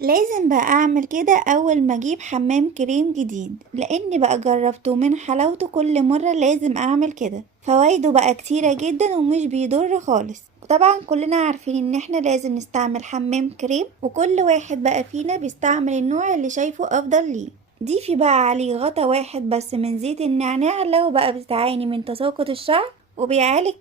لازم بقى اعمل كده اول ما اجيب حمام كريم جديد، لاني بقى جربته من حلاوته كل مرة لازم اعمل كده. فوائده بقى كتيرة جدا ومش بيضر خالص. طبعا كلنا عارفين ان احنا لازم نستعمل حمام كريم، وكل واحد بقى فينا بيستعمل النوع اللي شايفه افضل ليه. ضيفي بقى عليه غطا واحد بس من زيت النعناع لو بقى بتعاني من تساقط الشعر، وبيعالج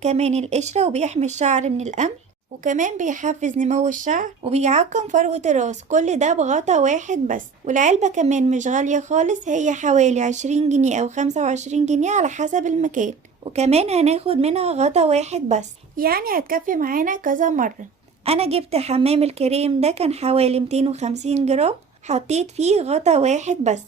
كمان القشرة وبيحمي الشعر من الأمل، وكمان بيحفز نمو الشعر وبيعقم فروة الراس. كل ده بغطا واحد بس. والعلبة كمان مش غالية خالص، هي حوالي 20 جنيه أو 25 جنيه على حسب المكان. وكمان هناخد منها غطا واحد بس، يعني هتكفي معانا كذا مرة. أنا جبت حمام الكريم ده كان حوالي 250 جرام، حطيت فيه غطا واحد بس،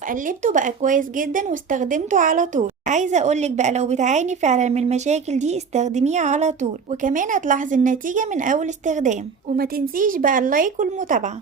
قلبته بقى كويس جدا واستخدمته على طول. عايزة اقولك بقى لو بتعاني فعلا من المشاكل دي استخدميه على طول، وكمان هتلاحظي النتيجة من اول استخدام. وما تنسيش بقى اللايك والمتابعة.